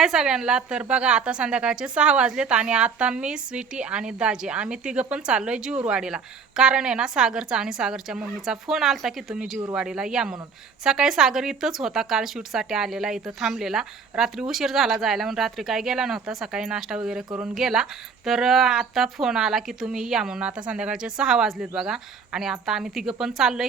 हाय सगळ्यांना. तर बघा आता संध्याकाळचे 6 वाजलेत आणि आता मी स्वीटी आणि दाजी आम्ही तिघं पण चाललोय जीवरवाडीला. कारण आहे ना सागरचा आणि सागरच्या मम्मीचा फोन आलता की तुम्ही जीवरवाडीला या म्हणून. सकाळी सागर इथंच होता, काल शूटसाठी आलेला, इथं थांबलेला. रात्री उशीर झाला जायला म्हणून रात्री काय गेला नव्हता, सकाळी नाश्ता वगैरे करून गेला. तर आता फोन आला की तुम्ही या म्हणून. आता संध्याकाळचे 6 वाजलेत बघा आणि आता आम्ही तिघं पण चाललोय.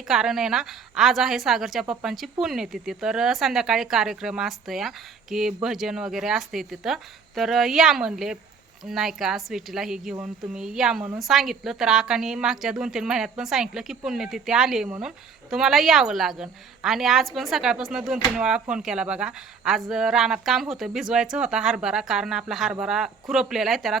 कारण आहे ना आज आहे सागरच्या पप्पांची पुण्यतिथी, तर संध्याकाळी कार्यक्रम असतो या की भजन वगैरे असते तिथं. तर या म्हणले नाही का स्वीटीला हे घेऊन तुम्ही या म्हणून सांगितलं. तर आकाने मागच्या 2-3 महिन्यात पण सांगितलं की पुण्यतिथी आली आहे म्हणून तुम्हाला यावं लागन. आणि आज पण सकाळपासून 2-3 वेळा फोन केला बघा. आज रानात काम होतं, भिजवायचं होता हरभरा, कारण आपला हरभरा खुरपलेला आहे, त्याला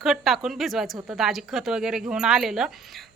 खत टाकून भिजवायचं होतं. दाजी खत वगैरे घेऊन आलेलं.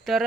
तर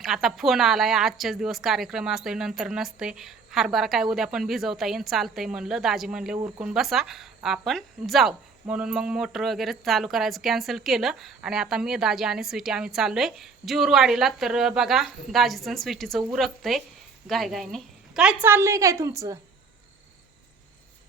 आता फोन आलाय, आजच्याच दिवस कार्यक्रम असतोय, नंतर नसते. हरभरा काय उद्या पण भिजवता येईन, चालतंय म्हणलं. दाजी म्हणले उरकून बसा आपण जाऊ म्हणून मग मोटर वगैरे चालू करायचं कॅन्सल केलं. आणि आता मी दाजी आणि स्वीटी आम्ही चाललोय जीवरवाडीला. तर बघा दाजीचं स्वीटीचं उरकतंय गायगायने. काय चाललंय काय तुमचं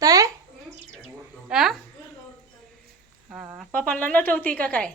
काय? हां पप्पांना नटवती का काय?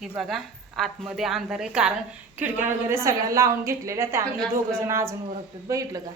हे बघा आतमध्ये अंधार आहे, कारण खिडक्या वगैरे सगळ्या लावून घेतलेल्या, त्या आम्ही दोघं जण अजून ओळखतात. बघितलं का?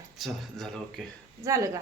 झालं ओके झालं का?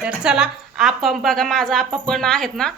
तर चला आपण बघा, माझा आपा पण आहेत ना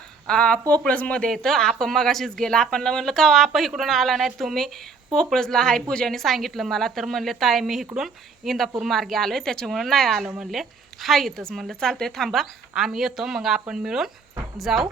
पोपळज मध्ये येतं. आपण मगाशीच गेला, आपणला म्हणलं का आपा इकडून आला नाही तुम्ही, पोपळजला हाय पूजाने सांगितलं मला. तर म्हणले ताई मी इकडून इंदापूर मार्गे आलोय त्याच्यामुळे नाही आलं म्हणले. हाय इथंच म्हणलं चालतंय थांबा आम्ही येतो, मग आपण मिळून जाऊ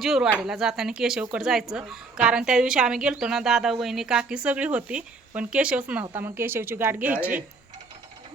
जीवरवाडीला. जाताना केशवकडे जायचं, कारण त्या दिवशी आम्ही गेलतो ना दादा वहिनी काकी सगळी होती पण केशवच नव्हता. मग केशवची गाठ घ्यायची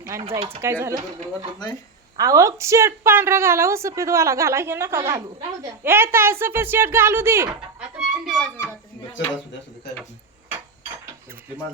आणि जायचं. काय झालं? अहो शर्ट पांढरा घाला व सफेदवाला घाला, हे नका घालू. ए ताय सफेद शर्ट घालू दे.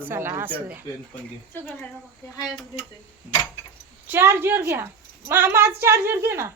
चला असू चार्जर घ्या, माझं चार्जर घे ना.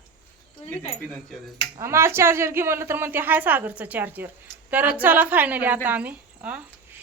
माझं चार्जर घे म्हणलं तर म्हणते हाय सागरचं चार्जर. तर चला फायनली आता आम्ही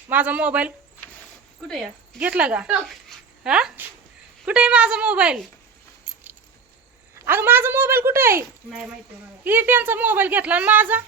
माझा मोबाईल कुठे घेतला का? हा कुठे आहे माझा मोबाईल? अगं माझा मोबाईल कुठे आहे? नाही माहिती. ही त्यांचा मोबाईल घेतला आणि माझा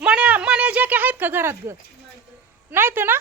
मण्या जॅके आहेत का घरात ग? नाही तर ना.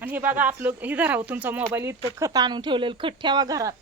आणि हे बघा आपलं हे धरावं तुमचा मोबाईल. इथं खत आणून ठेवलेलं, खत ठेवा घरात.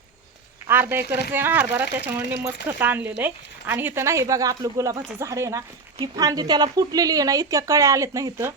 अर्धा एकरच आहे ना हरभरा, त्याच्यामुळे निम्मच खत आणलेलं आहे. आणि इथं ना हे बघा आपलं गुलाबाचं झाड आहे ना, ही फांदी त्याला फुटलेली आहे ना, इतक्या कळ्या आलेत ना इथं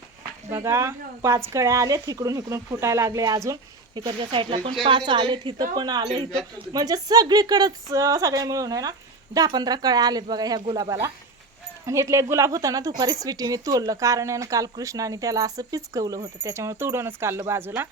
बघा. 5 कळ्या आलेत, इकडून इकडून फुटायला लागले. अजून इकडच्या साईडला पण 5 आलेत, इथं पण आले. इथं म्हणजे सगळीकडेच सगळे मिळून आहे ना 10-15 कळ्या आलेत बघा ह्या गुलाबाला. आणि इथलं एक गुलाब होतं ना दुपारी स्वीटीने तोडलं, कारण आहे ना काल कृष्णाने त्याला असं पिचकवलं होतं, त्याच्यामुळे तोडूनच काढलं बाजूला.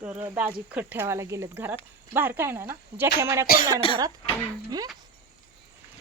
तर दाजी खत ठेवायला गेलेत घरात. बाहेर काय नाही ना, जॅके मण्या कोण नाही ना घरात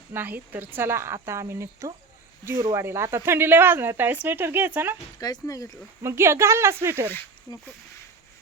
नाही. तर चला आता आम्ही निघतो जीवरवाडीला. आता थंडी लय वाजणार, ताई स्वेटर घ्यायचा ना? काहीच नाही घेतलं. मग घाल ना स्वेटर. नको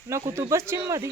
नको तू बसशील मध्ये.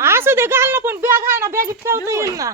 असू दे घाल ना, पण बॅग आहे ना, बॅगेत ठेवता येईल ना.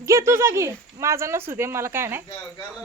घे तुझा घे, माझा नसू दे, मला काय नाही.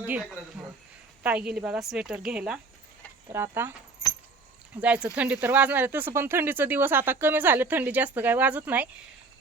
घे. ताई गेली बघा स्वेटर घ्यायला. तर आता जायचं. थंडी तर वाजणार आहे तसं, पण थंडीचं दिवस आता कमी झाले, थंडी जास्त काय वाजत नाही.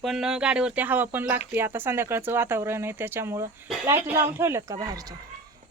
पण गाडीवरती हवा पण लागते. आता संध्याकाळचं वातावरण आहे त्याच्यामुळं. लाईटी लावून ठेवल्यात का बाहेरच्या?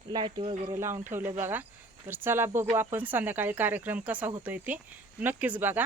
लाईटी वगैरे लावून ठेवले बघा. तर चला बघू आपण संध्याकाळी कार्यक्रम कसा होतोय ते नक्कीच बघा.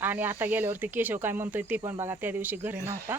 आणि आता गेल्यावरती केशव काय म्हणतोय ते पण बघा. त्या दिवशी घरी नव्हता.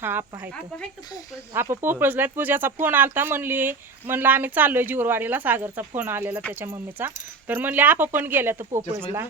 हा आपा आहे, आपा पोपळजला. पूजाचा फोन आलता, म्हणलं आम्ही चाललोय जीवरवाडीला. सागरचा फोन आलेला त्याच्या मम्मीचा. तर म्हणले आपा पण गेल्या तर पोपळजला.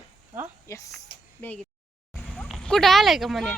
कुठं आलाय का म्हणे?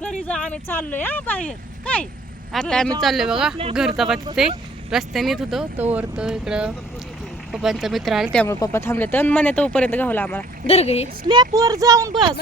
घरी जा, आम्ही चाललोय बाहेर. काय आता आम्ही चाललोय बघा घरचा का तिथे रस्त्याने येत होतो तो वरतो इकडं पप्पांचा मित्र आला, त्यामुळे पप्पा थांबले. तर म्हणे तोपर्यंत गावला आम्हाला. धर गई स्लॅप वर जाऊन बस.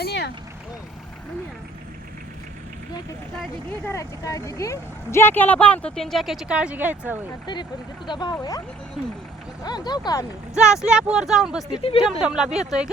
काळजी घे, घराची काळजी घे. जॅकेला बांधतो ते, जॅकेची काळजी घ्यायचं. तरी पण तुझा भाऊ आहे. जाऊ का आम्ही? जा स्लॅप वर जाऊन बसते. टमटमला भेटतोय ग.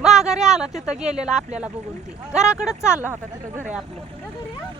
माघारी आला तिथं गेलेला आपल्याला बघून. ती घराकडेच चालला होता, तिथं घरी आपलं.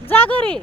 जा घरी.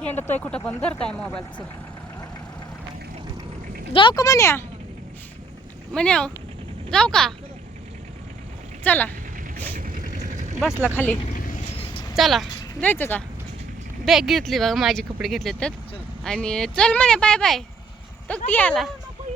हिंडतोय कुठं पण, धरताय मोबाईलचं. जाऊ का म्हण्या? म्हण्या जाऊ का? चला बसला खाली. चला जायचं का? बॅग घेतली बघा, माझे कपडे घेतले तर. आणि चल म्हणे बाय बाय. तो ती आला,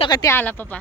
तो का ते आला पप्पा.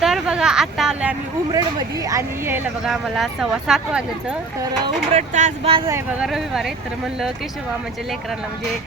तर बघा आता आलोय आम्ही उमरड मध्ये आणि यायला बघा आम्हाला 7:15 वाजलं. तर उमरडचा आज बाजार आहे बघा, रविवार आहे. तर म्हणलं केशव मामाच्या लेकरांना म्हणजे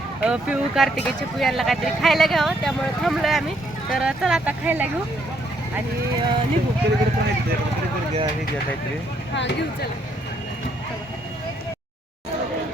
पिऊ कार्तिकी चिपू यांना काहीतरी खायला घ्यावं, त्यामुळे थांबलोय आम्ही. तर चला आता खायला घेऊ आणि निघू. हा घेऊ चला.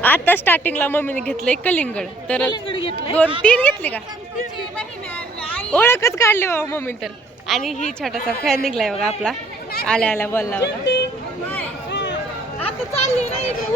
आता स्टार्टिंगला मम्मीने घेतलंय कलिंगड. तर 2-3 घेतले का, ओळखच काढली बाबा मम्मी. तर आणि ही छोटासा फॅन निघलाय बघा आपला, आल्या आल्या बोलला बघा.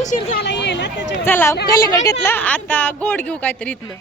उशीर झाला. चला कलिंगड घेतलं, आता गोड घेऊ काहीतरी इथलं.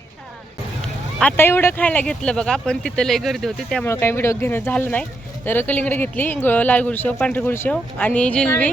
आता एवढं खायला घेतलं बघा, पण तिथं लय गर्दी होती त्यामुळे काही व्हिडिओ घेणं झालं नाही. तर कलिंगड घेतली, लाल गुडशेव, पांढरी गुडशेव आणि जिलेबी.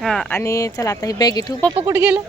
हा आणि चला आता ही बॅगे ठेवू. पप्पा कुठे गेलं?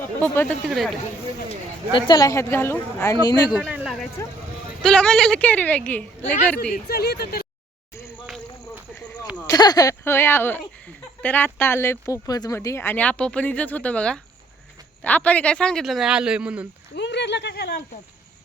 पप्पा तर तिकडे. तर चला ह्यात घालू आणि निघू. तुला म्हणलेलं कॅरी बॅग घे, लय गर्दी. हो यावं. तर आता आलोय पोपळज मध्ये आणि आपा पण इथंच होतं बघा. आपण काय सांगितलं नाही आलोय म्हणून. उमरेडला कशाला आलतात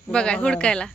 बघा हुडकायला.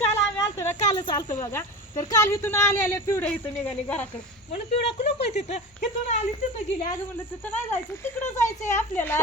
काल आम्ही आलतो ना, कालच आलतो बघा. तर काल इथून आले पिवड्या इथं निघाली घराकडे. म्हणून पिवड्या कुलूप आहे तिथं, इथून आली तिथं गेली. अगं म्हणलं तिथं नाही जायचं, तिकडं जायचंय आपल्याला.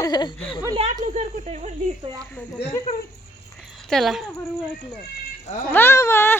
म्हणले आपलं घर कुठे आहे? म्हणली इथं आपलं घर, तिकडून. चला बरोबर ओळखलं मामा.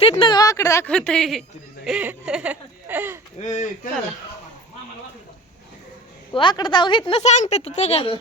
तिथनं वाकड दाखवतय. वाकड जाऊ इथनं सांगते तू सगळं.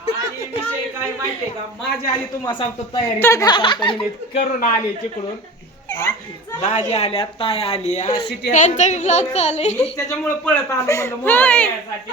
विषय काय माहितीये का, माझी आली तुम्हाला सांगतो तयारी करून आली तिकडून. दाजी आल्या, ताई आली, सिटी त्यांचा ब्लॉग चालू आहे. त्याच्यामुळे पळत आलो म्हणलं मोबाईल घ्यायसाठी.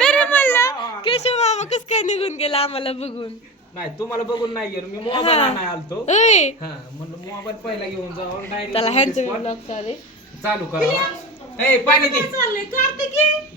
तरी म्हणलं केशव मामा कस काय निघून गेला आम्हाला बघून. नाही तुम्हाला बघून नाही गेलो मी, मोबाईल आणाय आलतो. होय म्हणलं मोबाईल पहिला घेऊन जाऊ. त्याला ह्यांचा ब्लॉग चालू आहे. चालू करा. ए पाणी दे.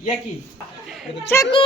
या की छकू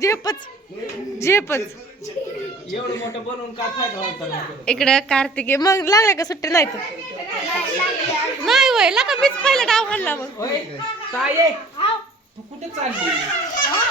झेपच झेपच. एवढं मोठं बनवून काय फायदा व्हायचा. इकडं कार्तिकी मग लागले का सुट्टी नाही तर नाही होय का मीच पहिला डाव हाणला मग. होय ताई तू कुठे चालली?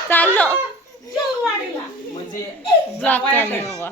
चाललो म्हणजे ब्लॉग चालू आहे बाबा.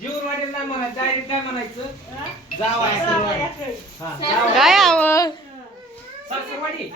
जीवनवाडीला नाही म्हणायचं, डायरेक्ट काय म्हणायचं, जावाय. काय हवं सासरवाडी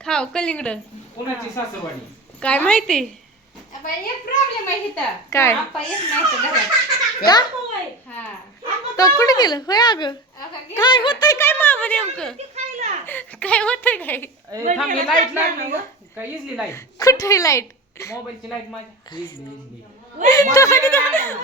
खाऊ कलिंगड. कोणाची सासरवाडी काय माहिती प्रॉब्लेम आहे इथं. काय आपा येत नाही तर घरात. का हा. तो कुठे गेलं होय अगं. काय होतंय काय मामा नेमकं, काय होतंय काय. थांबली लाईट लागली का? काय इजली लाईट, कुठे लाईट, मोबाईलची लाईट माझी इजली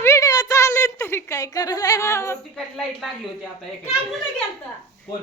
व्हिडिओ चालेल तरी काय करलाय मामा. तिकडची लाईट लागली होती. आता एक कुठे गेलता कोण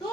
तू?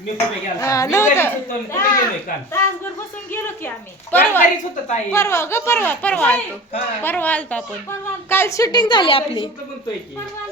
मी कुठे गेलो? हा, मी नव्हतं. घरीच होतो. कुठे गेलोय काल? तासभर बसून गेलो की आम्ही. परवा घरीच होतं ताई. परवा ग परवा आलतो. परवा आलतो आपण. काल शूटिंग झाली आपली. सुट्ट म्हणतोय की बाजार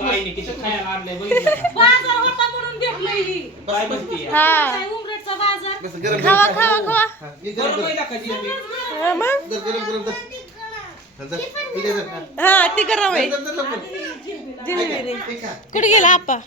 ताईने किती खायला आणलंय बघितलं का? होता म्हणून घेतलंय ही. काय म्हणते हा काय उमरेडचा बाजार. खावा खावा खावा. बरं महिला का जिलेबी? हा, मग हा ती गरम आहे जिलेबी. कुठे गेला आप्पा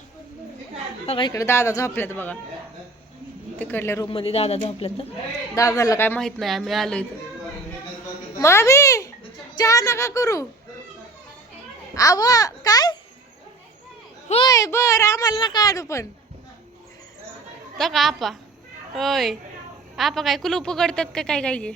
बघा. इकडे दादा झोपल्यात बघा, तिकडल्या रूम मध्ये दादा झोपल्यात. दादाला काय माहित नाही आम्ही आलो इथं. मामी चहा नका करू. आव काय होय बर आम्हाला नका आणू पण का आपा. होय आपा काय कुलूप उघडतात का काय काय.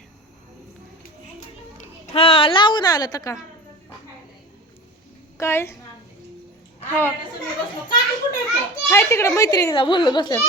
हा लावून आलं तर का काय. हा हाय तिकडे मैत्रिणीला बोलून बसल्यात.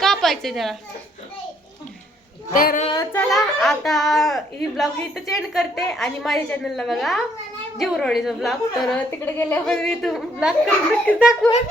कापायचंय त्याला. तर चला आता ही ब्लॉग इथं एंड करते आणि माझ्या चॅनलला बघा जीवरवाडीचा ब्लॉग. तर तिकडे गेल्यावर मी ब्लॉग नक्कीच दाखवून.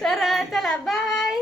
तर चला बाय.